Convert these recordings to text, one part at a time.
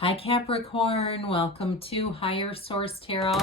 Hi Capricorn, welcome to Higher Source Tarot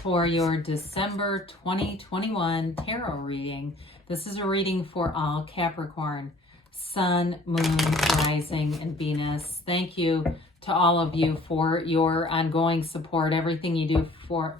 for your December 2021 tarot reading. This is a reading for all Capricorn, Sun, Moon, Rising, and Venus. Thank you to all of you for your ongoing support, everything you do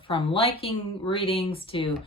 from liking readings to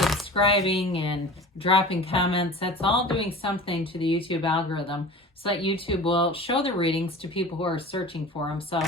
subscribing and dropping comments. That's all doing something to the YouTube algorithm so that YouTube will show the readings to people who are searching for them. So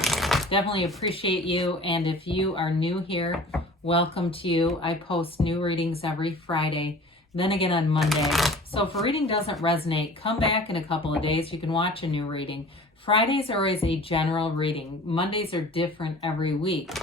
definitely appreciate you. And if you are new here, welcome to you. I post new readings every Friday, then again on Monday. So if a reading doesn't resonate, come back in a couple of days. You can watch a new reading. Fridays are always a general reading. Mondays are different every week.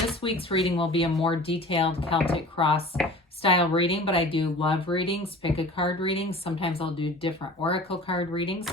This week's reading will be a more detailed Celtic Cross style reading, but I do love readings, pick a card readings. Sometimes I'll do different oracle card readings.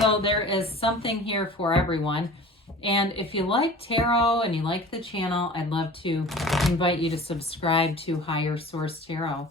So there is something here for everyone. And if you like tarot and you like the channel, I'd love to invite you to subscribe to Higher Source Tarot.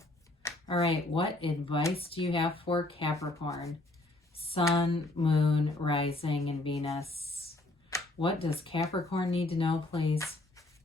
All right, what advice do you have for Capricorn? Sun, Moon, Rising, and Venus. What does Capricorn need to know, please,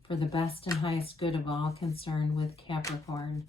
for the best and highest good of all concerned with Capricorn?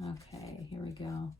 Okay, here we go.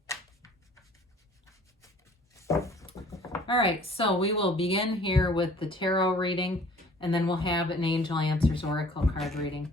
All right, so we will begin here with the tarot reading, and then we'll have an Angel Answers Oracle card reading.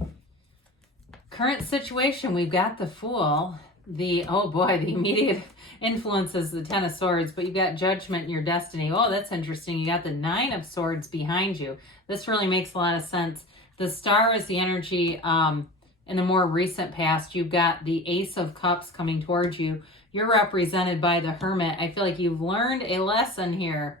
Current situation, we've got the Fool. The immediate influence is the Ten of Swords, but you've got Judgment in your destiny. Oh, that's interesting. You got the Nine of Swords behind you. This really makes a lot of sense. The Star is the energy in the more recent past. You've got the Ace of Cups coming towards you. You're represented by the Hermit. I feel like you've learned a lesson here.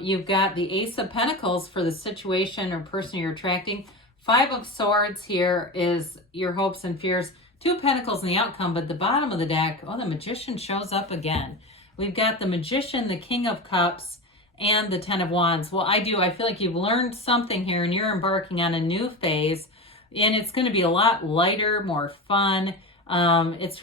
You've got the Ace of Pentacles for the situation or person you're attracting. Five of Swords here is your hopes and fears. Two of Pentacles in the outcome, but the bottom of the deck, the Magician shows up again. We've got the Magician, the King of Cups, and the Ten of Wands. Well, I feel like you've learned something here and you're embarking on a new phase, and it's going to be a lot lighter, more fun. It's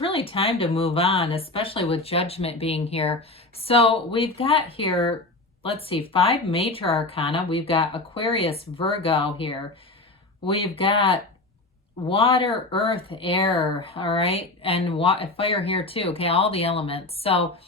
really time to move on, especially with Judgment being here. So we've got here, let's see, 5 major arcana. We've got Aquarius, Virgo here. We've got water, earth, air, all right, and fire here too, okay, all the elements. So,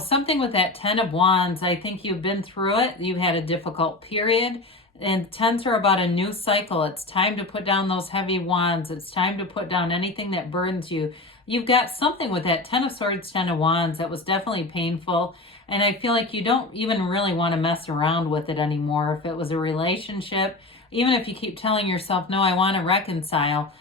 something with that Ten of Wands, I think you've been through it. You had a difficult period, and tens are about a new cycle. It's time to put down those heavy wands. It's time to put down anything that burdens you. You've got something with that Ten of Swords, Ten of Wands that was definitely painful, and I feel like you don't even really want to mess around with it anymore. If it was a relationship, even if you keep telling yourself, no, I want to reconcile,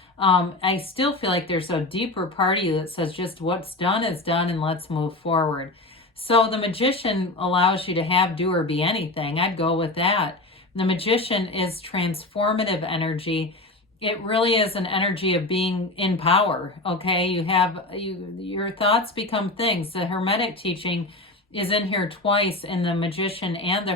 I still feel like there's a deeper part of you that says just what's done is done and let's move forward. So the Magician allows you to have, do, or be anything. I'd go with that. The Magician is transformative energy. It really is an energy of being in power, okay? Your thoughts become things. The Hermetic teaching is in here twice in the Magician and the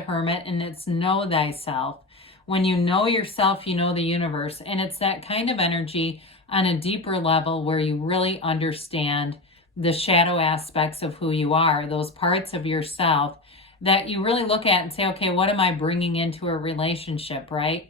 Hermit, and it's know thyself. When you know yourself, you know the universe. And it's that kind of energy on a deeper level where you really understand the shadow aspects of who you are, those parts of yourself that you really look at and say, okay, what am I bringing into a relationship, right?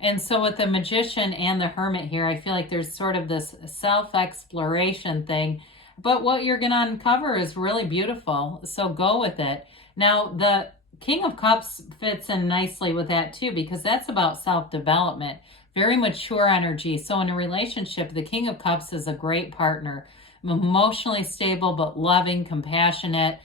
And so with the Magician and the Hermit here, I feel like there's sort of this self-exploration thing. But what you're going to uncover is really beautiful. So go with it. Now, the King of Cups fits in nicely with that too, because that's about self-development, very mature energy. So in a relationship, the King of Cups is a great partner, emotionally stable, but loving, compassionate,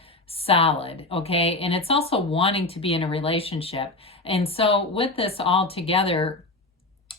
solid, okay? And it's also wanting to be in a relationship. And so with this all together,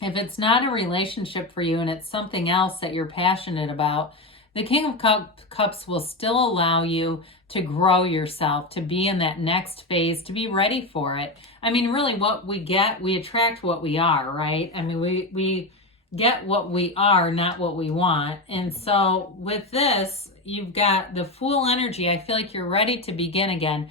if it's not a relationship for you and it's something else that you're passionate about, the King of Cups will still allow you to grow yourself, to be in that next phase, to be ready for it. I mean, really what we get, we attract what we are, right? I mean, we get what we are, not what we want. And so with this, you've got the Fool energy. I feel like you're ready to begin again.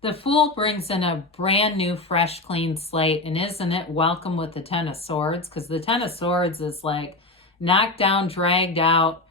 The Fool brings in a brand new, fresh, clean slate. And isn't it welcome with the Ten of Swords? Because the Ten of Swords is like knocked down, dragged out,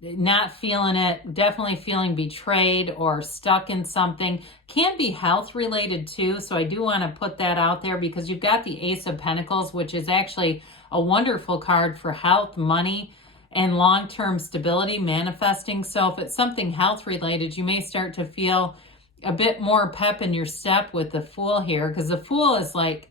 not feeling it, definitely feeling betrayed or stuck in something. Can be health related too, so I do want to put that out there, because you've got the Ace of Pentacles, which is actually a wonderful card for health, money, and long-term stability, manifesting. So if it's something health related, you may start to feel a bit more pep in your step with the Fool here, because the Fool is like,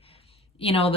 you know,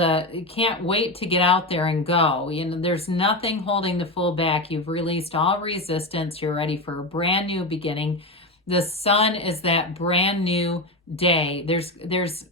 can't wait to get out there and go. You know, there's nothing holding the Fool back. You've released all resistance. You're ready for a brand new beginning. The Sun is that brand new day. There's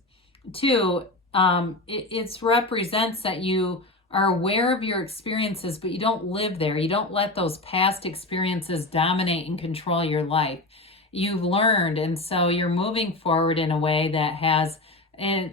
two, it represents that you are aware of your experiences, but you don't live there. You don't let those past experiences dominate and control your life. You've learned, and so you're moving forward in a way that has an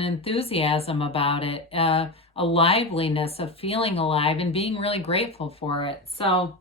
enthusiasm about it, a liveliness of feeling alive and being really grateful for it. So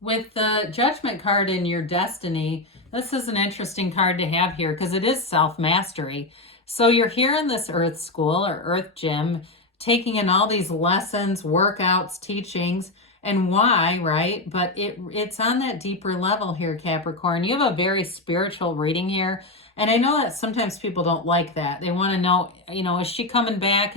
with the Judgment card in your destiny, this is an interesting card to have here, because it is self-mastery. So you're here in this earth school or earth gym, taking in all these lessons, workouts, teachings, and why, right? But it's on that deeper level here, Capricorn. You have a very spiritual reading here. And I know that sometimes people don't like that. They want to know, you know, is she coming back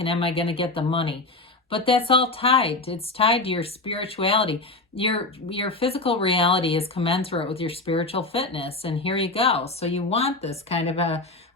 and am I going to get the money? But that's all tied. It's tied to your spirituality. Your physical reality is commensurate with your spiritual fitness. And here you go. So you want this kind of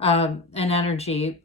an energy.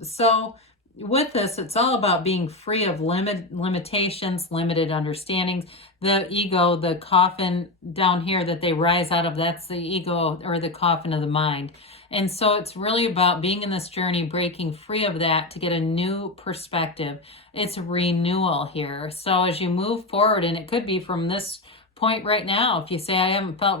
So with this, it's all about being free of limitations, limited understandings. The ego, the coffin down here that they rise out of, that's the ego, or the coffin of the mind. And so it's really about being in this journey, breaking free of that to get a new perspective. It's renewal here. So as you move forward, and it could be from this point right now, if you say, I haven't felt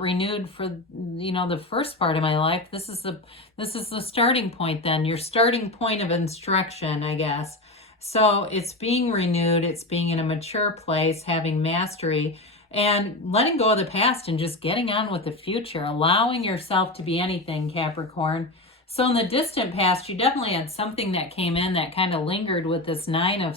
renewed for, you know, the first part of my life, this is the starting point then, your starting point of instruction, I guess. So it's being renewed, it's being in a mature place, having mastery, and letting go of the past and just getting on with the future, allowing yourself to be anything, Capricorn. So in the distant past, you definitely had something that came in that kind of lingered with this Nine of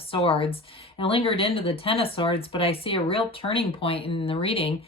Swords and lingered into the Ten of Swords, but I see a real turning point in the reading.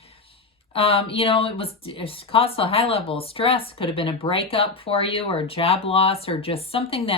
You know, it caused a high level of stress. Could have been a breakup for you, or a job loss, or just something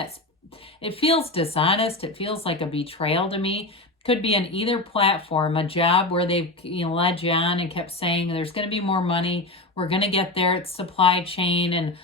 it feels dishonest. It feels like a betrayal to me. Could be on either platform, a job where they've led you on and kept saying there's going to be more money, we're going to get there, it's supply chain, and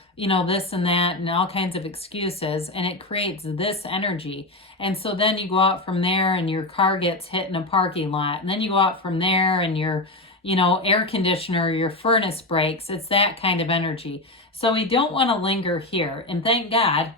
this and that, and all kinds of excuses, and it creates this energy. And so then you go out from there and your car gets hit in a parking lot, and then you go out from there and your air conditioner, your furnace breaks. It's that kind of energy. So we don't want to linger here. And thank God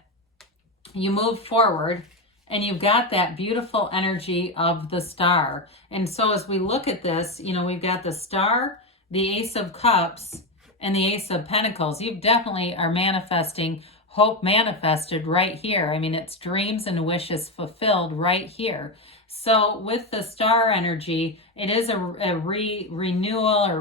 you move forward and you've got that beautiful energy of the Star. And so as we look at this, we've got the Star, the Ace of Cups, and the Ace of Pentacles. You definitely are manifesting hope manifested right here. I mean, it's dreams and wishes fulfilled right here. So with the Star energy, it is a renewal or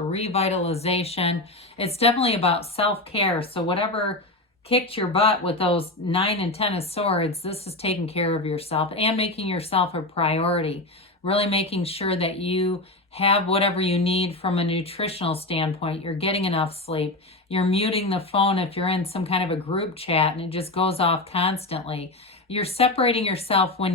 revitalization. It's definitely about self-care. So whatever kicked your butt with those 9 and 10 of Swords, this is taking care of yourself and making yourself a priority. Really making sure that you have whatever you need from a nutritional standpoint. You're getting enough sleep. You're muting the phone if you're in some kind of a group chat and it just goes off constantly. You're separating yourself when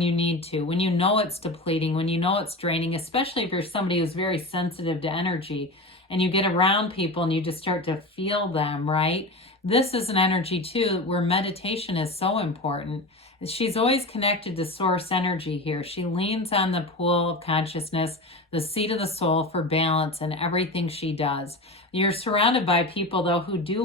you need to, when you know it's depleting, when you know it's draining, especially if you're somebody who's very sensitive to energy and you get around people and you just start to feel them, right? This is an energy too where meditation is so important. She's always connected to source energy here. She leans on the pool of consciousness, the seat of the soul, for balance in everything she does. You're surrounded by people, though, who do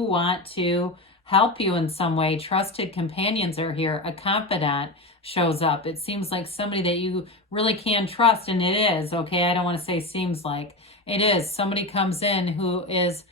want to help you in some way. Trusted companions are here. A confidant shows up. It seems like somebody that you really can trust, and it is, okay? I don't want to say seems like. It is. Somebody comes in who is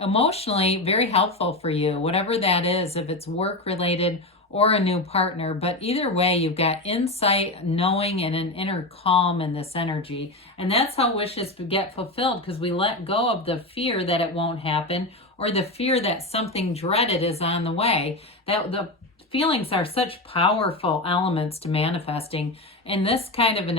emotionally very helpful for you, whatever that is, if it's work-related or a new partner. But either way, you've got insight, knowing, and an inner calm in this energy. And that's how wishes get fulfilled, because we let go of the fear that it won't happen, or the fear that something dreaded is on the way. That the feelings are such powerful elements to manifesting. In this kind of an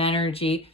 energy,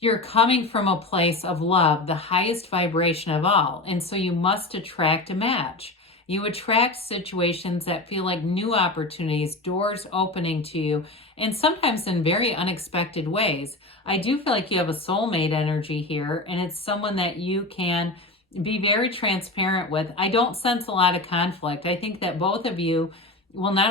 you're coming from a place of love, the highest vibration of all. And so you must attract a match. You attract situations that feel like new opportunities, doors opening to you, and sometimes in very unexpected ways. I do feel like you have a soulmate energy here, and it's someone that you can be very transparent with. I don't sense a lot of conflict. I think that both of you will not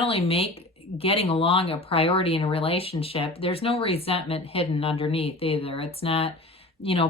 only make getting along a priority in a relationship, there's no resentment hidden underneath either. It's not,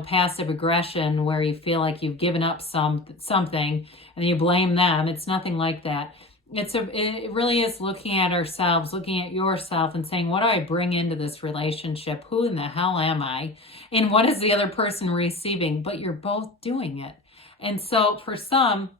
passive aggression where you feel like you've given up something and you blame them. It's nothing like that. It really is looking at ourselves, looking at yourself and saying, what do I bring into this relationship? Who in the hell am I? And what is the other person receiving? But you're both doing it. And so for some,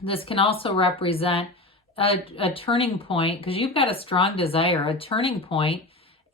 this can also represent a turning point, because you've got a strong desire, a turning point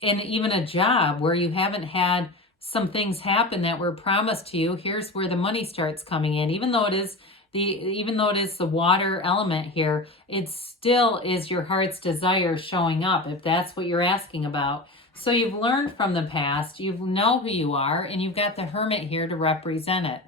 in even a job where you haven't had some things happen that were promised to you. Here's where the money starts coming in. Even though it is the water element here, it still is your heart's desire showing up, if that's what you're asking about. So you've learned from the past, you know who you are, and you've got the Hermit here to represent it.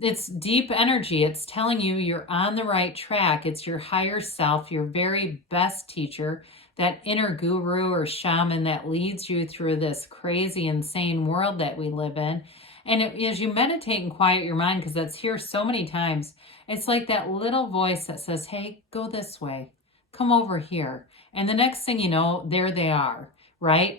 It's deep energy. It's telling you you're on the right track. It's your higher self, your very best teacher, that inner guru or shaman that leads you through this crazy, insane world that we live in. And as you meditate and quiet your mind, because that's here so many times, it's like that little voice that says, hey, go this way, come over here. And the next thing you know, there they are, right?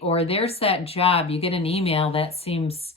Or there's that job. You get an email that seems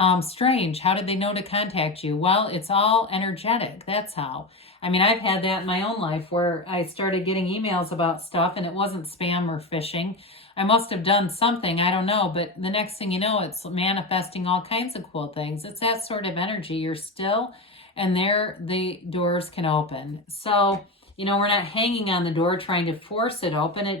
strange. How did they know to contact you? Well, it's all energetic. That's how. I mean, I've had that in my own life where I started getting emails about stuff and it wasn't spam or phishing. I must have done something, I don't know, but the next thing you know, it's manifesting all kinds of cool things. It's that sort of energy. You're still, and there the doors can open. So, we're not hanging on the door trying to force it open. It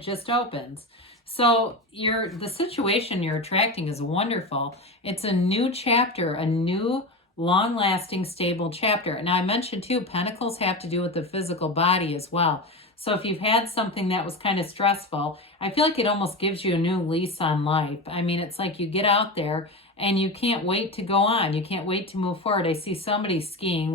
just opens. So the situation you're attracting is wonderful. It's a new chapter, a new long-lasting, stable chapter. And I mentioned too, Pentacles have to do with the physical body as well. So if you've had something that was kind of stressful, I feel like it almost gives you a new lease on life. I mean, it's like you get out there and you can't wait to go on. You can't wait to move forward. I see somebody skiing.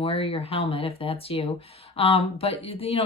Wear your helmet if that's you. But,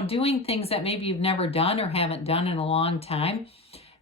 doing things that maybe you've never done or haven't done in a long time.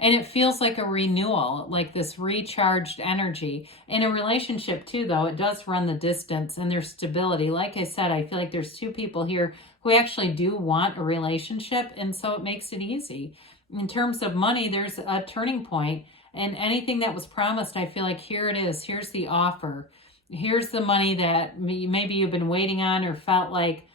And it feels like a renewal, like this recharged energy. In a relationship too, though, it does run the distance and there's stability. Like I said, I feel like there's two people here who actually do want a relationship, and so it makes it easy. In terms of money, there's a turning point, and anything that was promised, I feel like here it is. Here's the offer. Here's the money that maybe you've been waiting on or felt like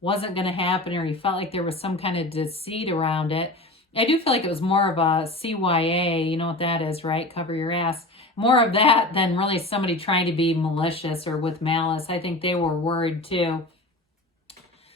wasn't going to happen, or you felt like there was some kind of deceit around it. I do feel like it was more of a CYA, you know what that is, right? Cover your ass. More of that than really somebody trying to be malicious or with malice. I think they were worried too.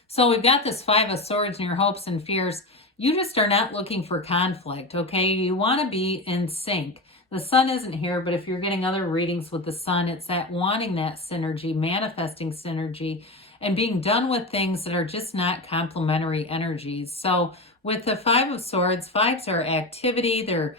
So we've got this Five of Swords and your hopes and fears. You just are not looking for conflict, okay? You want to be in sync. The sun isn't here, but if you're getting other readings with the sun, it's that wanting that synergy, manifesting synergy, and being done with things that are just not complementary energies. So with the Five of Swords, fives are activity, they're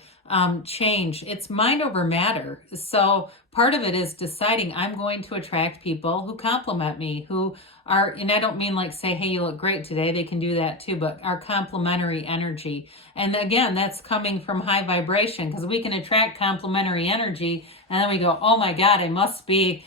change. It's mind over matter. So part of it is deciding I'm going to attract people who complement me, who are, and I don't mean like say, hey, you look great today. They can do that too, but are complementary energy. And again, that's coming from high vibration, because we can attract complementary energy and then we go, oh my God, there must be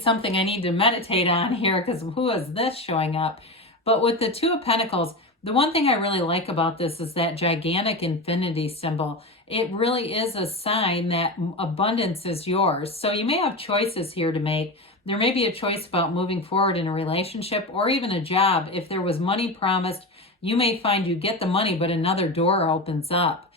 something I need to meditate on here, because who is this showing up? But with the Two of Pentacles, the one thing I really like about this is that gigantic infinity symbol. It really is a sign that abundance is yours. So you may have choices here to make. There may be a choice about moving forward in a relationship or even a job. If there was money promised, you may find you get the money, but another door opens up.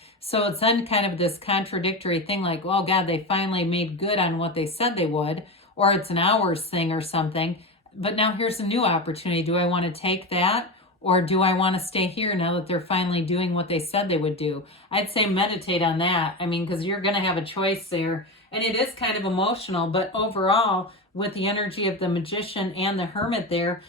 So it's then kind of this contradictory thing like, oh God, they finally made good on what they said they would, or it's an hours thing or something. But now here's a new opportunity. Do I want to take that? Or do I want to stay here now that they're finally doing what they said they would do? I'd say meditate on that. I mean, because you're going to have a choice there. And it is kind of emotional, but overall, with the energy of the Magician and the Hermit there,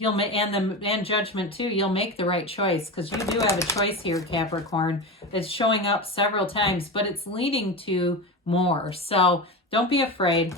and Judgment too, you'll make the right choice, because you do have a choice here, Capricorn. It's showing up several times, but it's leading to more. So don't be afraid.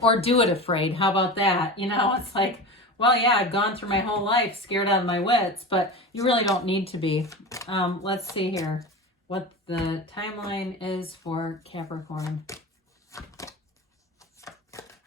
Or do it afraid. How about that? You know, it's like, well, yeah, I've gone through my whole life scared out of my wits, but you really don't need to be. Let's see here what the timeline is for Capricorn.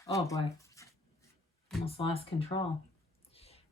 Oh boy, almost lost control.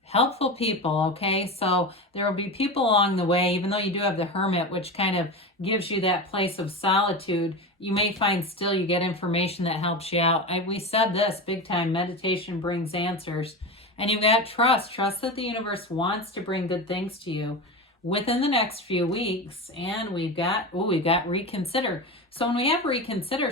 Helpful people, okay? So there will be people along the way, even though you do have the Hermit, which kind of gives you that place of solitude. You may find still you get information that helps you out. We said this big time, meditation brings answers. And you've got trust that the universe wants to bring good things to you within the next few weeks. And we've got reconsider. So when we have reconsider,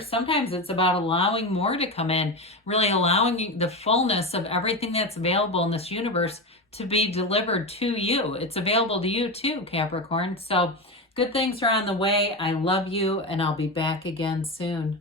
sometimes it's about allowing more to come in, really allowing the fullness of everything that's available in this universe to be delivered to you. It's available to you too, Capricorn. So good things are on the way. I love you, and I'll be back again soon.